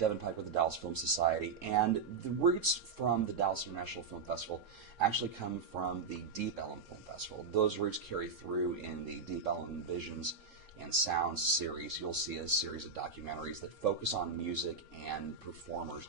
Devin Pike with the Dallas Film Society, and the roots from the Dallas International Film Festival actually come from the Deep Ellum Film Festival. Those roots carry through in the Deep Ellum Visions and Sounds series. You'll see a series of documentaries that focus on music and performers.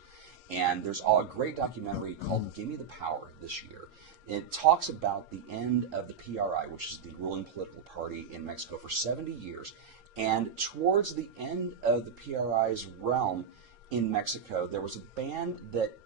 And there's a great documentary called Gimme the Power this year. It talks about the end of the PRI, which is the ruling political party in Mexico, for 70 years. And towards the end of the PRI's realm in Mexico, there was a band that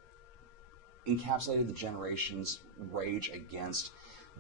encapsulated the generation's rage against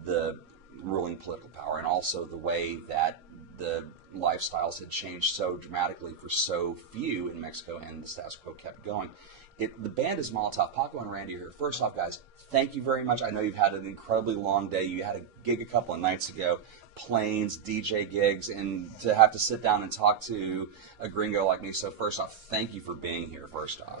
the ruling political power, and also the way that the lifestyles had changed so dramatically for so few in Mexico, and the status quo kept going. The band is Molotov. Paco and Randy are here. First off, guys, thank you very much. I know you've had an incredibly long day. You had a gig a couple of nights ago, planes, DJ gigs, and to have to sit down and talk to a gringo like me. So first off, thank you for being here, first off.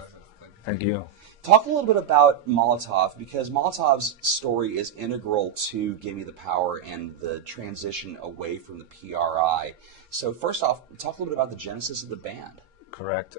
Thank you. Talk a little bit about Molotov, because Molotov's story is integral to Gimme the Power and the transition away from the PRI. So first off, talk a little bit about the genesis of the band. Correct.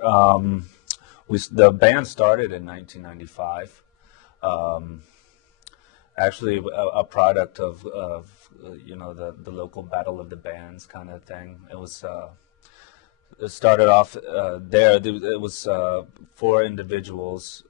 The band started in 1995. Actually, a product of the local battle of the bands kind of thing. It was it started off there. It was 4 individuals.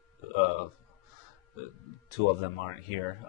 2 of them aren't here.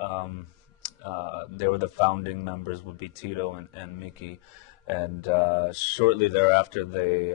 They were the founding members, would be Tito and Mickey, and shortly thereafter they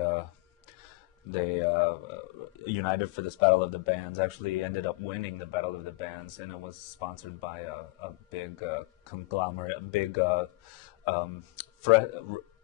united for this Battle of the Bands. Actually ended up winning the Battle of the Bands, and it was sponsored by a big conglomerate, a big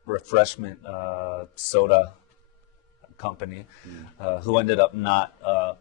refreshment soda company, who ended up not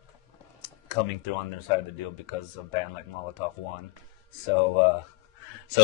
coming through on their side of the deal because a band like Molotov won. So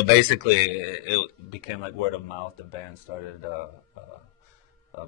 basically it became like word of mouth. The band started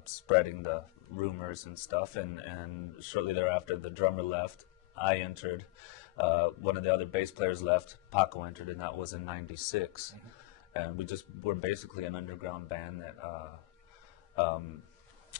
spreading the rumors and stuff, and shortly thereafter the drummer left, I entered, one of the other bass players left, Paco entered, and that was in '96. And we just were basically an underground band that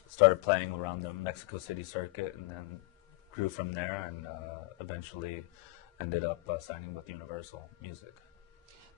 started playing around the Mexico City circuit, and then grew from there, and eventually ended up signing with Universal Music.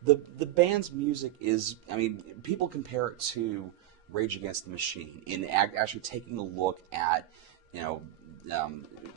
The band's music is, I mean, people compare it to Rage Against the Machine in actually taking a look at,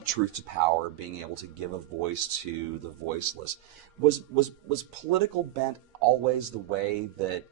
truth to power, being able to give a voice to the voiceless. Was political bent always the way that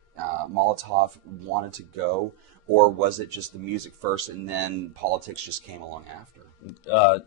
Molotov wanted to go, or was it just the music first and then politics just came along after?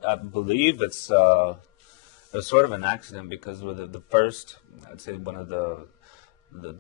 I believe it's sort of an accident, because with the first, I'd say one of the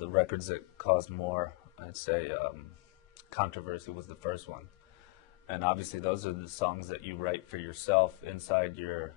records that caused more, I'd say, controversy was the first one. And obviously those are the songs that you write for yourself inside your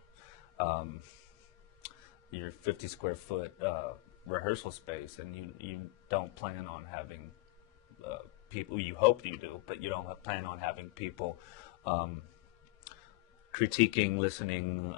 50 square foot rehearsal space, and you don't plan on having people, you hope you do, but you don't plan on having people critiquing, listening,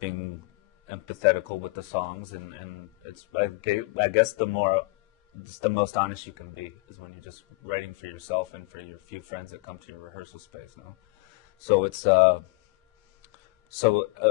being empathetical with the songs, and it's, I guess it's the most honest you can be is when you're just writing for yourself and for your few friends that come to your rehearsal space. No, so it's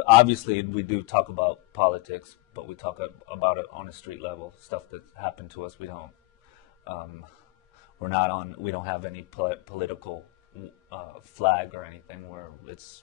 obviously we do talk about politics, but we talk about it on a street level, stuff that happened to us. We don't we don't have any political flag or anything, where it's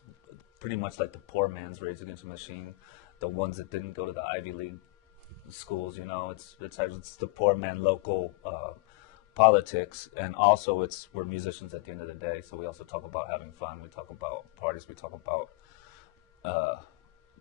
pretty much like the poor man's Rage Against the Machine, the ones that didn't go to the Ivy League schools. It's the poor man local politics, and also we're musicians at the end of the day, so we also talk about having fun. We talk about parties. We talk about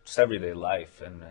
just everyday life, and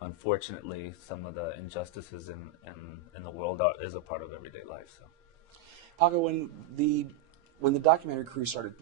unfortunately some of the injustices in the world is a part of everyday life. So, Paco, when the documentary crew started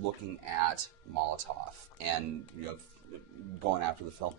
looking at Molotov and going after the film,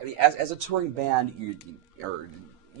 I mean, as a touring band, you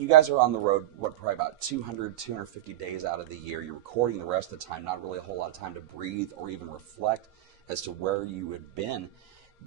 guys are on the road, probably about 250 days out of the year. You're recording the rest of the time, not really a whole lot of time to breathe or even reflect as to where you had been.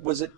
Was it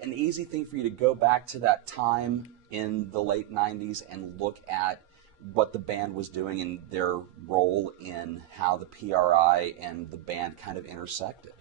an easy thing for you to go back to that time in the late 90s and look at what the band was doing and their role in how the PRI and the band kind of intersected?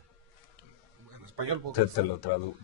Bueno, español.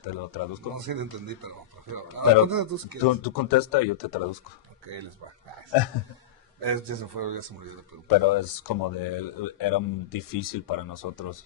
Te lo traduzco. No sé si lo entendí, pero prefiero. Pero Contesta tú si quieres. tú contesta y yo te traduzco. Ok, les va. Ya se fue, ya se murió la pregunta. Pero es como era difícil para nosotros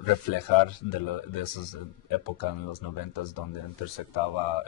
reflejar de esas épocas en los 90s donde intersectaba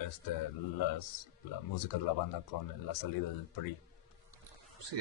la música de la banda con la salida del PRI. Sí,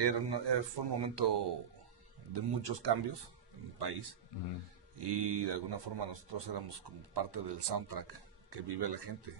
fue un momento de muchos cambios en el país. Y de alguna forma nosotros éramos como parte del soundtrack que vive la gente.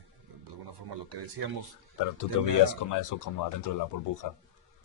De alguna forma lo que decíamos. Pero tú te veías como eso, como adentro de la burbuja.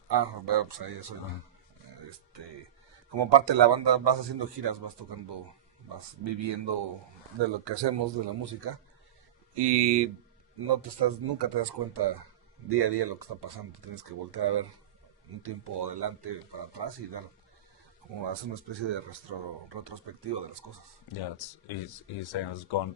Bueno, pues ahí eso. Como parte de la banda vas haciendo giras, vas tocando, vas viviendo de lo que hacemos, de la música. Y nunca te das cuenta día a día lo que está pasando. Tienes que voltear a ver un tiempo adelante para atrás y dar, como hacer una especie de retrospectiva de las cosas. Yeah, he's saying it was going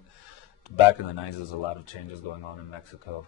back in the 90s. There's a lot of changes going on in Mexico.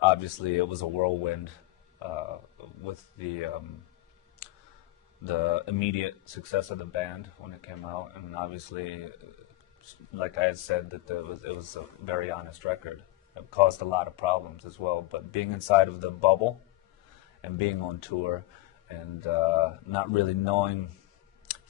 Obviously, it was a whirlwind with the immediate success of the band when it came out, and obviously, like I had said, that it was a very honest record. It caused a lot of problems as well. But being inside of the bubble and being on tour and not really knowing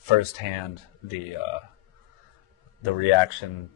firsthand the reaction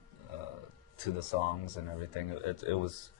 to the songs and everything, it was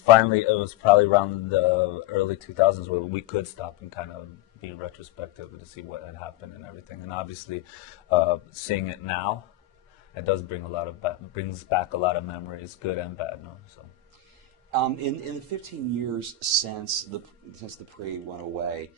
probably around the early 2000s where we could stop and kind of be retrospective to see what had happened and everything. And obviously, seeing it now, it does brings back a lot of memories, good and bad. No, so. In the 15 years since the PRI went away,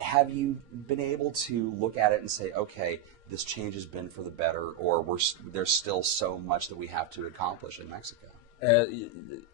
have you been able to look at it and say, okay, this change has been for the better, or there's still so much that we have to accomplish in Mexico?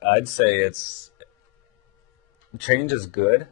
I'd say change is good,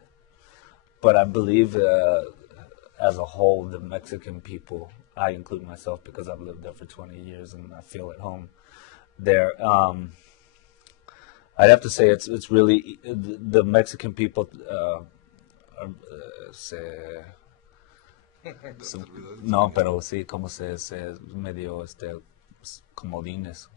but I believe as a whole, the Mexican people, I include myself because I've lived there for 20 years and I feel at home there. I'd have to say it's really the Mexican people no, pero sí, como se medio comodines.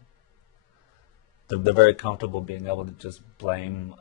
They're very comfortable being able to just blame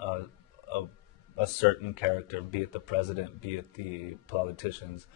a certain character, be it the president, be it the politicians,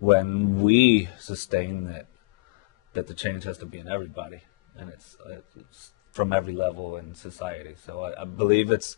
when we sustain that the change has to be in everybody, and it's from every level in society. So I believe the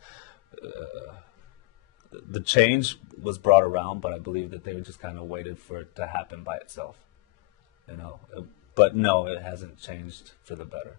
change was brought around, but I believe that they just kind of waited for it to happen by itself, But no, it hasn't changed for the better.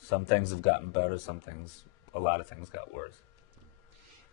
Some things have gotten better, a lot of things got worse.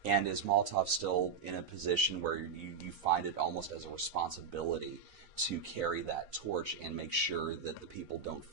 And is Molotov still in a position where you find it almost as a responsibility to carry that torch and make sure that the people don't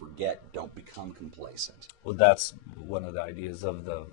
become complacent? Well, that's one of the ideas of the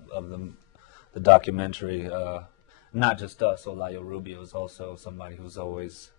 documentary. Not just us, Olayo Rubio is also somebody who's always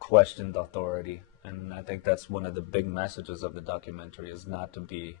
questioned authority, and I think that's one of the big messages of the documentary, is not to be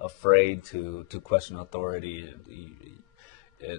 afraid to question authority.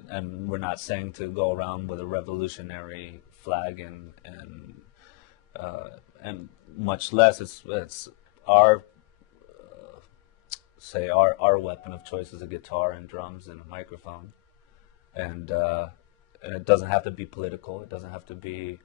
And we're not saying to go around with a revolutionary flag and much less it's our our weapon of choice is a guitar and drums and a microphone, and it doesn't have to be political. It doesn't have to be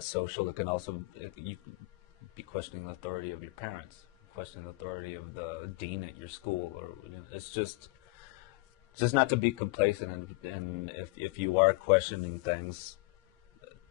social. It can also you be questioning the authority of your parents, questioning the authority of the dean at your school, or it's just not to be complacent. And if you are questioning things,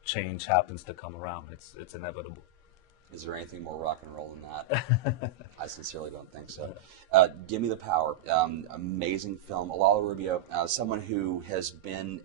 change happens to come around. It's inevitable. Is there anything more rock and roll than that? I sincerely don't think so. Gimme the Power. Amazing film. Ayala Rubio, someone who has been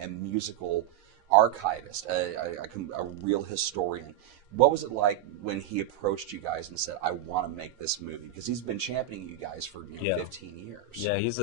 a musical archivist, a real historian. What was it like when he approached you guys and said, I want to make this movie? Because he's been championing you guys for 15 years. Yeah, he's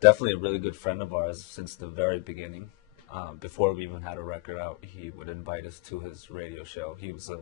definitely a really good friend of ours since the very beginning. Before we even had a record out, he would invite us to his radio show. He was a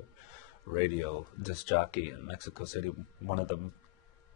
radio disc jockey in Mexico City, one of them,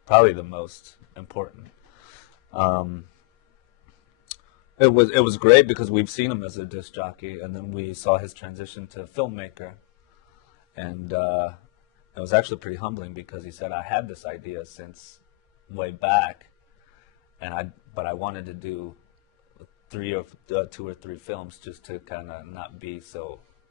probably the most important. It was great because we've seen him as a disc jockey, and then we saw his transition to filmmaker, And it was actually pretty humbling because he said, I had this idea since way back, but I wanted to do 2 or 3 films just to kind of not be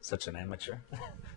such an amateur.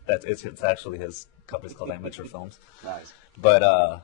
It's actually his company's called Amateur Films. Nice. But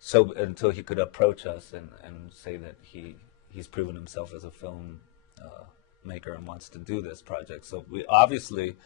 so until he could approach us and say that he's proven himself as a film maker and wants to do this project. So we obviously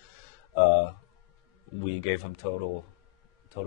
we gave him total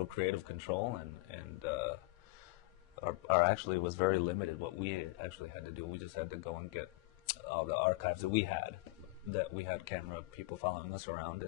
creative control, and our actually was very limited what we actually had to do. We just had to go and get all the archives that we had camera people following us around,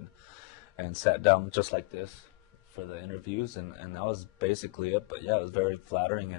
and sat down just like this for the interviews, and that was basically it. But yeah, it was very flattering,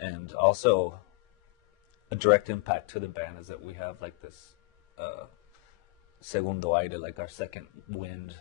and also a direct impact to the band is that we have like this segundo aire, like our second wind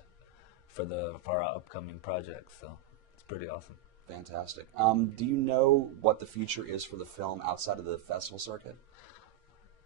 for our upcoming projects. So it's pretty awesome. Fantastic. Do you know what the future is for the film outside of the festival circuit?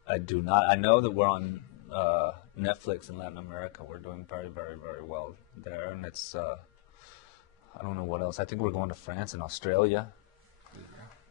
I do not. I know that we're on Netflix in Latin America. We're doing very, very, very well there, and it's I don't know what else. I think we're going to France and Australia,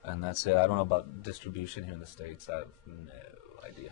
and that's it. I don't know about distribution here in the States. I have no idea.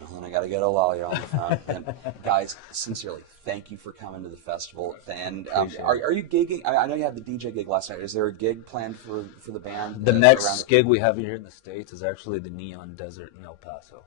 Well, then I got to get Ayala on the phone. And guys, sincerely, thank you for coming to the festival. And are you gigging? I know you had the DJ gig last night. Is there a gig planned for the band? The next gig we have here in the States is actually the Neon Desert in El Paso.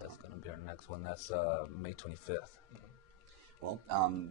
That's going to be our next one. That's May 25th. Well,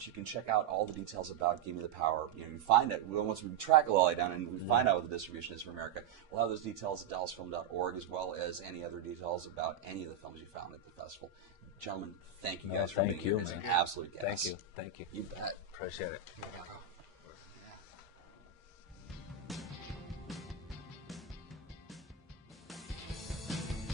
you can check out all the details about Gimme the Power. You find it once we track it all the way down and we find out what the distribution is for America. We'll have those details at DallasFilm.org, as well as any other details about any of the films you found at the festival. Gentlemen, thank you guys for being here. It's an absolute gas. Thank you. You bet. Appreciate it.